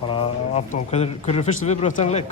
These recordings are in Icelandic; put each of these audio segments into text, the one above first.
Bara Anton, hver eru fyrstu viðbrögð eftir þennan leik?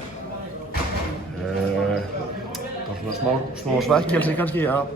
Bara svona smá svekkjelsi kannski að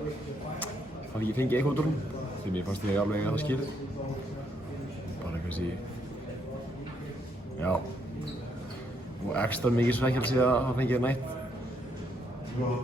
ég fengi eitthvað út úr hún. Því mér fannst ég alveg að það skilið. Bara kannski, já, og ekstra mikið svekkjelsi að það fengið nætt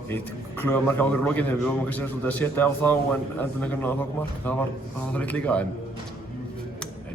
eitt klöfumark á okkur í lokin þegar við vorum kannski svolítið að setja á þá en endum einhvern veginn að fá okkur mark. Það var þreytt líka en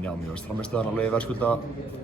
já, mér fannst frammistöðan alveg verðskulda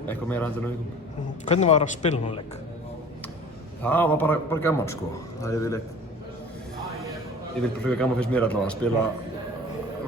eitthvað meira heldur en auðvitað. Hvernig var að spila þennan leik? Það var bara gaman sko. Það er yfirleitt frekar gaman finnst mér allavega að spila á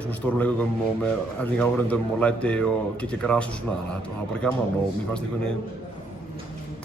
svona stórum leikungum og með helling áhorfendum og læti og giggja gras og svona. Það var bara gaman og mér fannst einhvern veginn,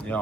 já,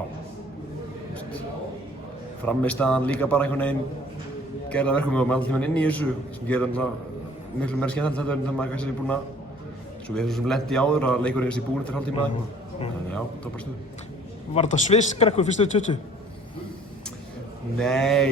frammistaðan líka bara einhvern veginn gerði það verkum við alltaf tímann inn í þessu sem gerir alltaf miklu meira skemmtilegt heldur en þegar maður kannski er búinn að, svo við hefum lent í áður að leikurinn er búinn eftir hálftíma eða eitthvað. Þannig já, það var bara stuð. Var þetta sviskrekkur fyrstu 20? Nei,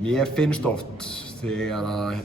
mér finnst oft þegar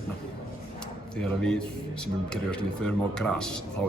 við sem erum gerðarslið förum á gras þá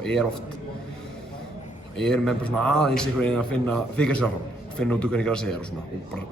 erum menn bara svona aðeins einhvern veginn að fikra sér áfram, finna út hvernig grasið er og svona og bara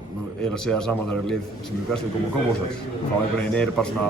að segja saman þegar lið sem eru græslið koma á kóngóðsvöll þá einhvern veginn bara svona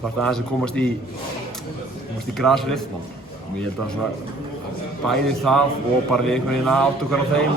þarf aðeins að komast í grasrytmann og ég held að svona bæði það og bara einhvern veginn að átta okkar á þeim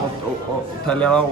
og telja þá og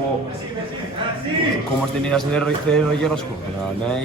komast inn í það sem þeir eru að gera sko. Þannig að nei,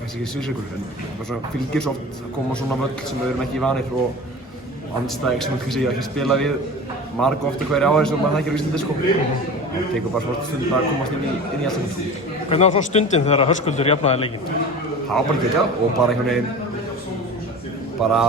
kannski ekki sviðsökur en bara svona fylgir svo oft að koma svona völl sem við erum ekki vanir og andstæðing sem kannski ekki spila við marg ofta hverja ári sem maður þekkir á Íslandi sko. Það tekur bara svona stund að komast inn í aðstæðum. Hvernig var svo stundin þegar Höskuldur jafnaði leikinn? Það var bara geggjað og bara einhvern veginn bara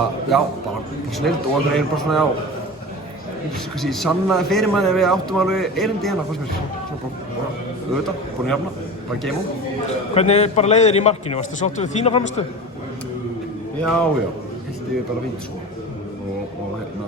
snillt og einhvern veginn bara svona já kannski sannaði fyrir manni að við áttum alveg erindi hérna fannst mér. Svona bara auðvitað, búin að jafna, bara game on. Hvernig bara leið þér í markinu? Varstu sáttur við þína frammistöðu? Já, held ég bara fínt sko og hérna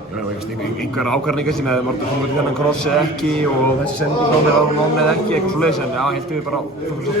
einhver ákvarðningar sem hefði margt að koma til þennan kross eða ekki og þessi sending á mig var hún on eða ekki, eitthvað svoleiðis en já, held ég bara sáttur.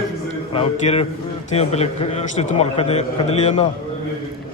Þú gerir upp tímabilið stuttum mál, hvernig líður með það?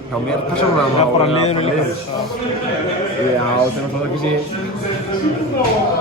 Já, mér persónulega það bara liðinu líka. Já, þetta er náttúrulega kannski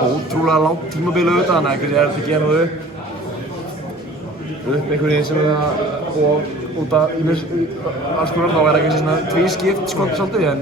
ótrúlega langt tímabil auðvitað, þannig að kannski er þetta að gera það upp einhvern veginn sem það og út af alls konar þá er það kannski svona tvískipt sko svolítið en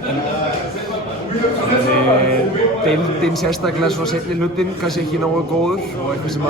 deildin sérstaklega svona seinni hlutinn kannski ekki nógu góður og eitthvað sem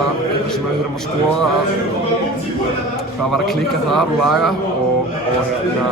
við þurfum að skoða hvað var að klikka þar og laga og hérna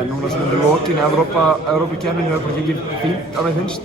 en núna svona undir lokin Evrópukeppnin hefur bara gengið fínt að mér finnst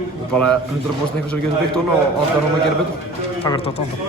og bara 100% eitthvað sem við getum byggt hún og alltaf erum að gera betur. Takk fyrir þetta, Anton.